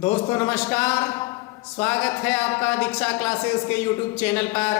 दोस्तों नमस्कार, स्वागत है आपका दीक्षा क्लासेस के YouTube चैनल पर।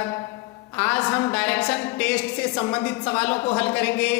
आज हम डायरेक्शन टेस्ट से संबंधित सवालों को हल करेंगे।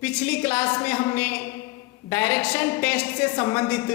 पिछली क्लास में हमने डायरेक्शन टेस्ट से संबंधित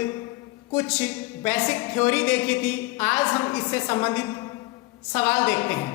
कुछ बेसिक थ्योरी देखी थी। आज हम इससे संबंधित सवाल देखते हैं।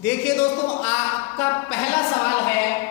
देखिए दोस्तों, आपका पहला सवाल है,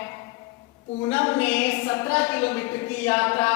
पूनम ने 17 किलोमीटर की यात्रा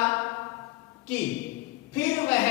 की, फिर वह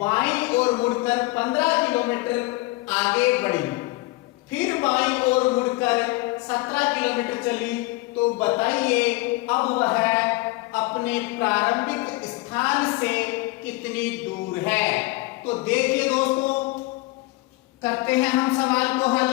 बाईं ओर मुड़कर 15 किलोमीटर आगे बढ़ी, फिर बाईं ओर मुड़कर 17 किलोमीटर चली, तो बताइए अब वह अपने प्रारंभिक स्थान से कितनी दूर है। तो देखिए दोस्तों, करते हैं हम सवाल को हल।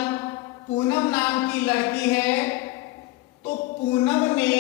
पूनम नाम की लड़की है, तो पूनम ने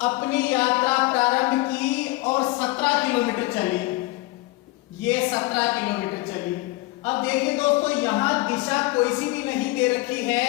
अपनी यात्रा प्रारंभ की और 17 किलोमीटर चली। ये 17 किलोमीटर चली। अब देखिए दोस्तों, यहां दिशा कोई सी भी नहीं दे रखी है,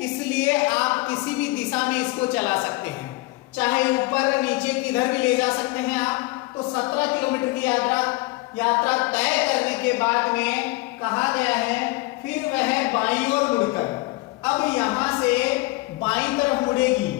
इसलिए आप किसी भी दिशा में इसको चला सकते हैं, चाहे ऊपर नीचे किधर भी ले जा सकते हैं आप। तो 17 किलोमीटर की यात्रा तय करने के बाद में कहा गया है, फिर वह बाईं ओर मुड़कर, अब यहां से बाईं तरफ मुड़ेगी,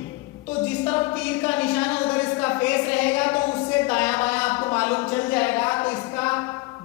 तो जिस तरफ तीर का निशान है उधर इसका फेस रहेगा, तो उससे दायां बायां आपको मालूम चल जाएगा। तो इसका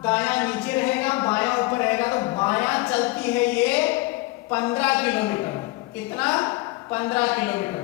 दायां नीचे रहेगा, बायां ऊपर रहेगा, तो बायां चलती है ये 15 किलोमीटर। कितना? 15 किलोमीटर।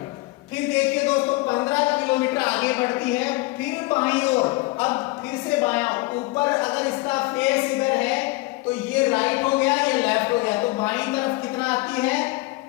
फिर देखिए दोस्तों, 15 किलोमीटर आगे बढ़ती है, फिर बाईं ओर, अब फिर से बायां, ऊपर अगर इसका फेस इधर है तो ये राइट हो गया, ये लेफ्ट हो गया, तो बाईं तरफ कितना आती है?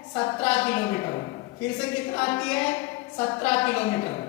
17 किलोमीटर। फिर से कितना आती है? 17 किलोमीटर।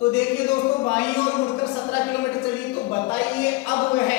तो देखिए दोस्तों, बाईं ओर मुड़कर 17 किलोमीटर चली, तो बताइए अब वह,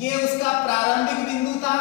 ये उसका प्रारंभिक बिंदु था,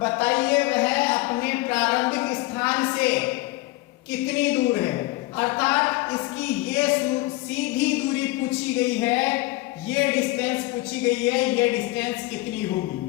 बताइए वह अपने प्रारंभिक स्थान से कितनी दूर है। अर्थात इसकी ये सीधी दूरी पूछी गई है, ये डिस्टेंस पूछी गई है, ये डिस्टेंस कितनी होगी,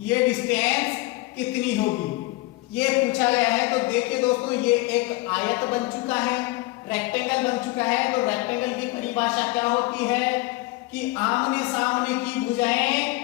ये डिस्टेंस कितनी होगी, ये पूछा गया है। तो देखिए दोस्तों, ये एक आयत बन चुका है, रेक्टेंगल बन चुका है। तो रेक्टेंगल की परिभाषा क्या होती है कि आमने सामने की भुजाएं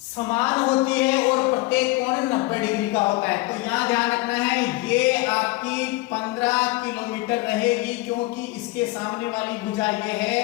समान होती है और प्रत्येक कोण 90 डिग्री का होता है। तो यहां ध्यान रखना है, ये आपकी 15 किलोमीटर रहेगी, क्योंकि इसके सामने वाली भुजा ये है,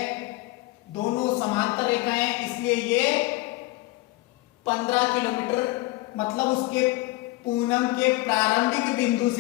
दोनों समांतर रेखाएं, इसलिए ये 15 किलोमीटर, मतलब उसके पूनम के प्रारंभिक बिंदु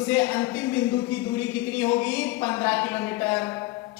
से अंतिम बिंदु की दूरी कितनी होगी? 15 किलोमीटर।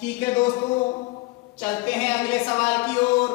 ठीक है दोस्तों, चलते हैं अगले सवाल की ओर।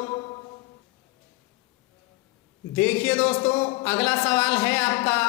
देखिए दोस्तों, अगला सवाल है आपका,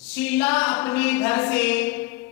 शीला अपने घर से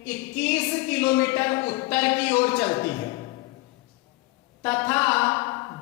21 किलोमीटर उत्तर की ओर चलती है तथा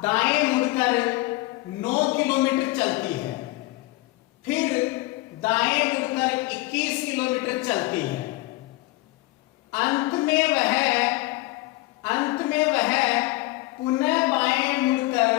दाएं मुड़कर 9 किलोमीटर चलती है, फिर दाएं मुड़कर 21 किलोमीटर चलती है, अंत में वह पुनः बाएं मुड़कर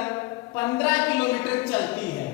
15 किलोमीटर चलती है।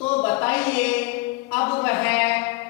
तो बताइए अब वह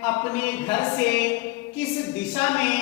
अपने घर से किस दिशा में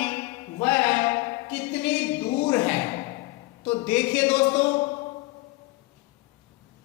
वह कितनी दूर है। तो देखिए दोस्तों,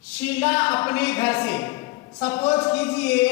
शीला अपने घर से, सपोज कीजिए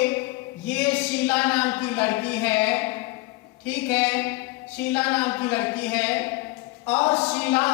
ये शीला नाम की लड़की है, ठीक है, शीला नाम की लड़की है, और शीला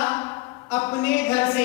अपने घर से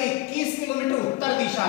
21 किलोमीटर उत्तर दिशा।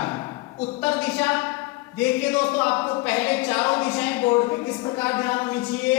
देखिए दोस्तों, आपको पहले चारों दिशाएं बोर्ड पे किस प्रकार ध्यान होनी चाहिए,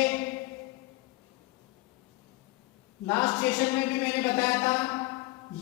लास्ट सेशन में भी मैंने बताया था,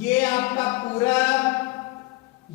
ये आपका पूरब,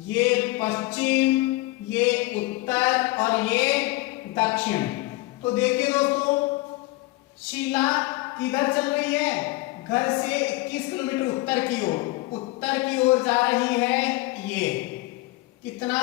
ये पश्चिम, ये उत्तर और ये दक्षिण। तो देखिए दोस्तों, शीला किधर चल रही है? घर से 21 किलोमीटर उत्तर की ओर जा रही है। ये कितना?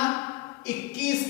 21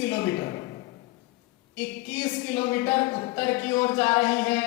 किलोमीटर उत्तर की ओर जा रही है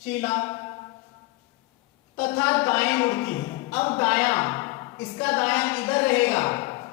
शीला, तथा दाएं मुड़ती है। अब दायां, इसका दायां इधर रहेगा,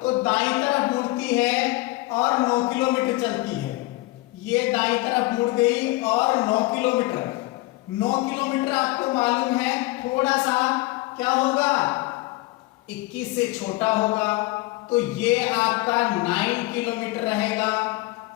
तो दाईं तरफ मुड़ती है और 9 किलोमीटर चलती है। ये दाईं तरफ मुड़ गई और 9 किलोमीटर आपको मालूम है, थोड़ा सा क्या होगा, 21 से छोटा होगा, तो ये आपका 9 किलोमीटर रहेगा।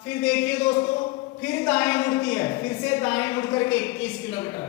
फिर देखिए दोस्तों, फिर दाएं मुड़ती है, फिर से दाएं मुड़ करके 21 किलोमीटर,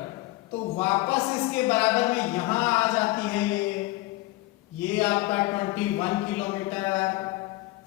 तो वापस इसके बराबर में यहां आ जाती है ये आपका 21 किलोमीटर।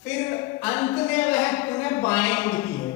फिर अंत में वह पुनः बाएं मुड़ती है।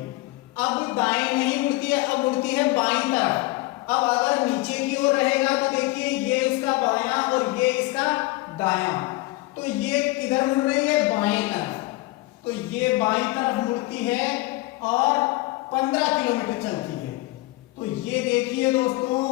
अब दाएं नहीं मुड़ती है, अब मुड़ती है बाईं तरफ। अब अगर नीचे की ओर रहेगा तो देखिए ये उसका बायां और ये इसका दायां, तो ये किधर मुड़ रही है, बाएं तरफ, तो ये बाईं तरफ मुड़ती है और 15 किलोमीटर चलती है। तो ये देखिए दोस्तों,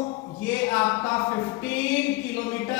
ये आपका 15 किलोमीटर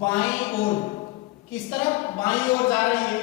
बाईं ओर, किस तरफ, बाईं ओर जा रही है।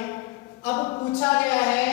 अब पूछा गया है,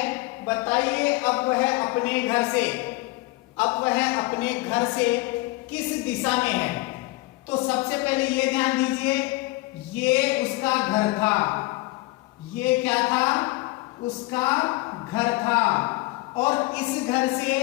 बताइए अब वह अपने घर से किस दिशा में है। तो सबसे पहले ये ध्यान दीजिए, ये उसका घर था, ये क्या था, उसका घर था, और इस घर से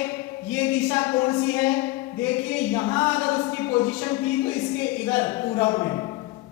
ये दिशा कौन सी है, देखिए यहां अगर उसकी पोजीशन थी तो इसके इधर पूरब में,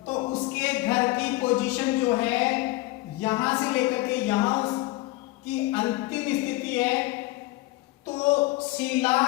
तो उसके घर की पोजीशन जो है यहां से लेकर के यहां उसकी अंतिम स्थिति है। तो शीला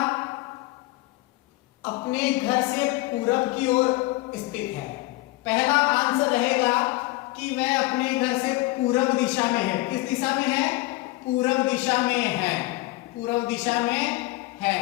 अपने घर से पूरब की ओर स्थित है। पहला आंसर रहेगा कि वह अपने घर से पूरब दिशा में है। किस दिशा में है, पूरब दिशा में है, पूरब दिशा में है।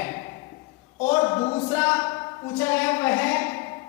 और दूसरा पूछा है वह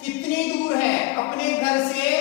कितनी दूर है, अपने घर से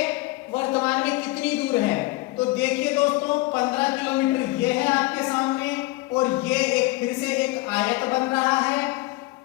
वर्तमान में कितनी दूर है। तो देखिए दोस्तों, 15 किलोमीटर ये है आपके सामने, और ये एक फिर से एक आयत बन रहा है,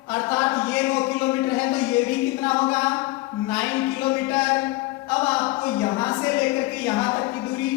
अर्थात ये 9 किलोमीटर है, तो ये भी कितना होगा, 9 किलोमीटर। अब आपको यहां से लेकर के यहां तक की दूरी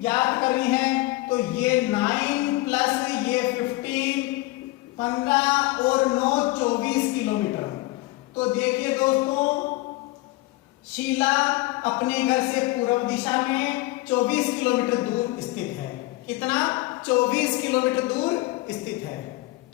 ज्ञात करनी है, तो ये 9 प्लस ये 15, 15 और 9 24 किलोमीटर। तो देखिए दोस्तों, शीला अपने घर से पूर्व दिशा में 24 किलोमीटर दूर स्थित है। कितना, 24 किलोमीटर दूर स्थित है।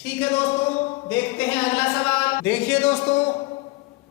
ठीक है दोस्तों, देखते हैं अगला सवाल। देखिए दोस्तों,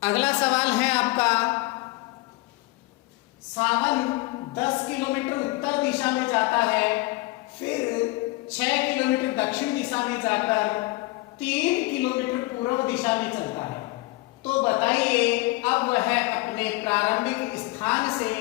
अगला सवाल है आपका, सावन 10 किलोमीटर उत्तर दिशा में जाता है, फिर 6 किलोमीटर दक्षिण दिशा में जाकर 3 किलोमीटर पूर्व दिशा में चलता है। तो बताइए अब वह अपने प्रारंभिक स्थान से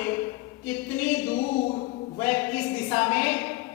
कितनी दूर वह किस दिशा में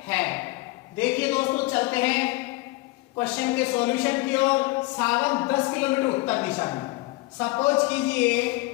है। देखिए दोस्तों, चलते हैं क्वेश्चन के सॉल्यूशन की ओर। सावन 10 किलोमीटर उत्तर दिशा में, सपोज कीजिए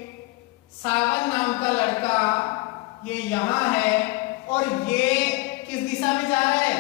सावन नाम का लड़का ये यहां है और ये किस दिशा में जा रहा है,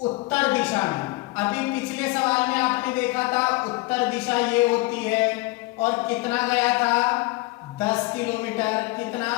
उत्तर दिशा में। अभी पिछले सवाल में आपने देखा था उत्तर दिशा ये होती है, और कितना गया था, 10 किलोमीटर। कितना,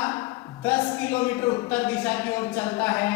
10 किलोमीटर उत्तर दिशा की ओर चलता है।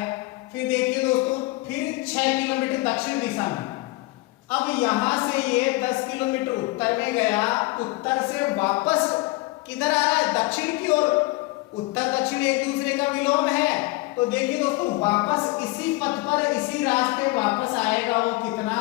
फिर देखिए दोस्तों, फिर 6 किलोमीटर दक्षिण दिशा में। अब यहां से ये 10 किलोमीटर उत्तर में गया, उत्तर से वापस किधर आ रहा है, दक्षिण की ओर। उत्तर दक्षिण एक दूसरे का विलोम है, तो देखिए दोस्तों वापस इसी पथ पर, इसी रास्ते वापस आएगा। वो कितना,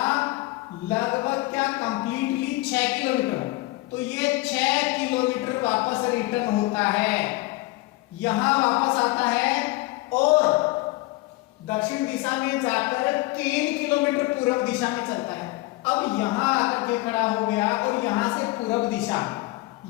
लगभग क्या, कंप्लीटली 6 किलोमीटर। तो ये 6 किलोमीटर वापस रिटर्न होता है, यहां वापस आता है, और दक्षिण दिशा में जाकर 3 किलोमीटर पूर्व दिशा में चलता है। अब यहां आकर के खड़ा हो गया, और यहां से पूर्व दिशा,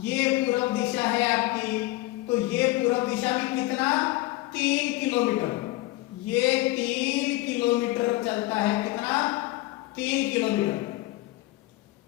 ये पूर्व दिशा है आपकी, तो ये पूर्व दिशा में कितना, 3 किलोमीटर। ये 3 किलोमीटर चलता है, कितना, 3 किलोमीटर,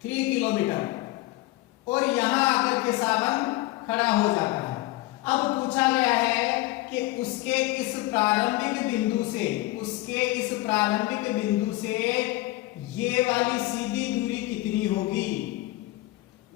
3 किलोमीटर। और यहां आकर के सावन खड़ा हो जाता है। अब पूछा गया है कि उसके इस प्रारंभिक बिंदु से ये वाली सीधी दूरी कितनी होगी,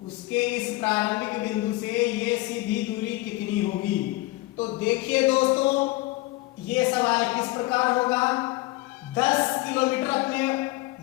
उसके इस प्रारंभिक बिंदु से ये सीधी दूरी कितनी होगी। तो देखिए दोस्तों, ये सवाल किस प्रकार होगा, 10 किलोमीटर अपने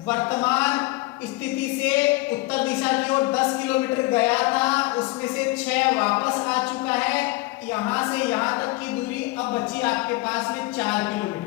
वर्तमान स्थिति से उत्तर दिशा की ओर 10 किलोमीटर गया था, उसमें से 6 वापस आ चुका है। यहां से यहां तक की दूरी अब बची आपके पास में 4 किलोमीटर,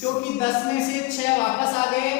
क्योंकि 10 में से 6 वापस आ गए।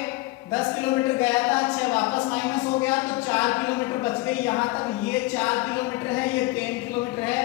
10 किलोमीटर गया था, 6 वापस माइनस हो गया, तो 4 किलोमीटर बच गई। यहां तक ये 4 किलोमीटर है, ये 3 किलोमीटर है,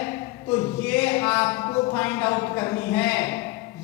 तो ये आपको फाइंड आउट करनी है,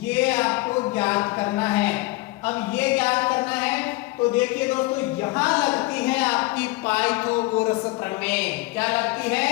ये आपको ज्ञात करना है। अब ये ज्ञात करना है तो देखिए दोस्तों, यहां लगती है आपकी पाइथागोरस प्रमेय। क्या लगती है?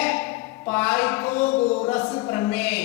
पाइथागोरस प्रमेय,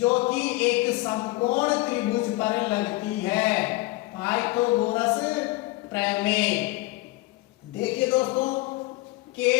जो कि एक समकोण त्रिभुज पर लगती है। पाइथागोरस प्रमेय। देखिए दोस्तों, K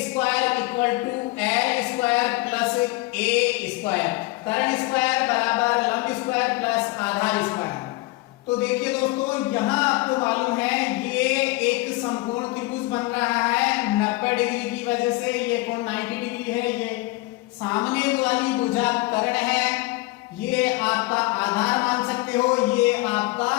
square equal to L square plus A square, कर्ण स्क्वायर बराबर लंब स्क्वायर प्लस आधार स्क्वायर। तो देखिए दोस्तों, यहां आपको मालूम है ये एक समकोण त्रिभुज बन रहा है 90 डिग्री की वजह से। ये कोण 90 डिग्री है। ये सामने वाली भुजा कर्ण है, ये आपका आधार मान सकते हो, ये आपका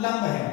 लंब है।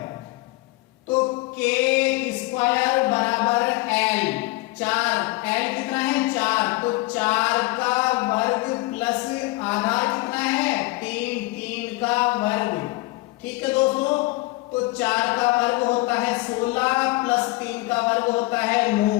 तो के स्क्वायर बराबर एल, 4, एल कितना है? 4, तो 4 का वर्ग प्लस आधार कितना है? 3, 3 का वर्ग। ठीक है दोस्तों, तो 4 का वर्ग होता है 16 प्लस 3 का वर्ग होता है 9।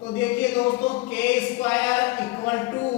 तो देखिए दोस्तों, के स्क्वायर इक्वल टू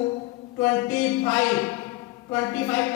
25,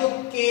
तो के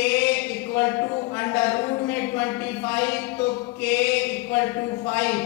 इक्वल टू अंडर रूट में 25, तो के इक्वल टू 5,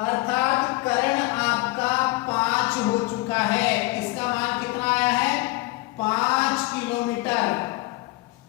अर्थात कर्ण आपका 5 हो चुका है। इसका मान कितना आया है? 5 किलोमीटर।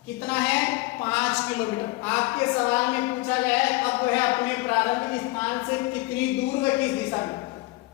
कितना है? 5 किलोमीटर। आपके सवाल में पूछा गया है अब वह अपने प्रारंभिक स्थान से कितनी दूर व किस दिशा में,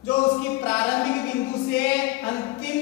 जो उसकी प्रारंभिक बिंदु से अंतिम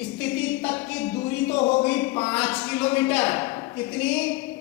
स्थिति तक की दूरी तो हो गई 5 किलोमीटर। कितनी?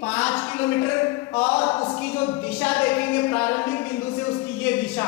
5 किलोमीटर। और उसकी जो दिशा देखेंगे प्रारंभिक बिंदु से, उसकी ये दिशा,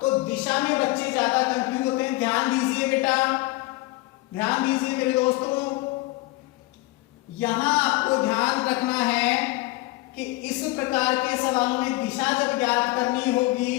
तो दिशा में बच्चे ज्यादा कंफ्यूज होते हैं। ध्यान दीजिए बेटा, ध्यान दीजिए मेरे दोस्तों, यहां आपको ध्यान रखना है कि इस प्रकार के सवालों में दिशा जब ज्ञात करनी होगी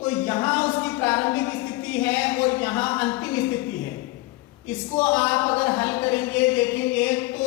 तो यहां उसकी प्रारंभिक स्थिति है और यहां अंतिम स्थिति है। इसको आप अगर हल करेंगे, देखेंगे, तो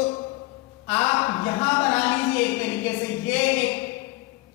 आप यहां बना लीजिए एक तरीके से, ये एक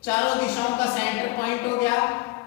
चारों दिशाओं का सेंटर पॉइंट हो गया।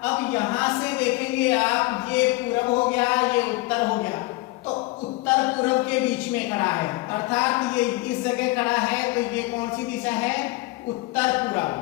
अब यहां से देखेंगे आप, ये पूरब हो गया, ये उत्तर हो गया, तो उत्तर पूरब के बीच में खड़ा है, अर्थात ये इस जगह खड़ा है। तो ये कौन सी दिशा है? उत्तर पूरब।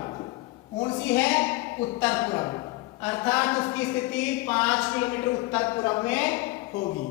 कौन सी है? उत्तर पूरब। अर्थात उसकी स्थिति 5 किलोमीटर उत्तर पूरब में होगी।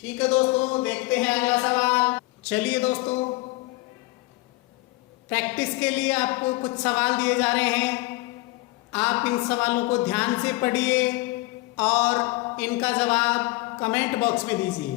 ठीक है दोस्तों, देखते हैं अगला सवाल। चलिए दोस्तों, प्रैक्टिस के लिए आपको कुछ सवाल दिए जा रहे हैं। आप इन सवालों को ध्यान से पढ़िए और इनका जवाब कमेंट बॉक्स में दीजिए।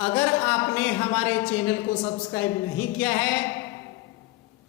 अगर आपने हमारे चैनल को सब्सक्राइब नहीं किया है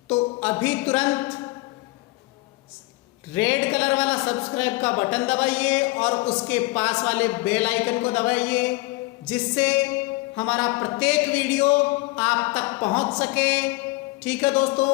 तो अभी तुरंत रेड कलर वाला सब्सक्राइब का बटन दबाइए और उसके पास वाले बेल आइकन को दबाइए, जिससे हमारा प्रत्येक वीडियो आप तक पहुंच सके। ठीक है दोस्तों,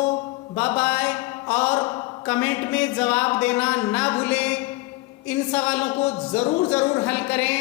बाय बाय। और कमेंट में जवाब देना ना भूलें। इन सवालों को जरूर हल करें।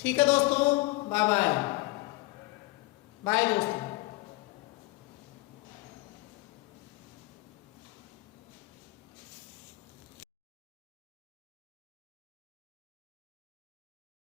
ठीक है दोस्तों, बाय बाय। बाय दोस्तों।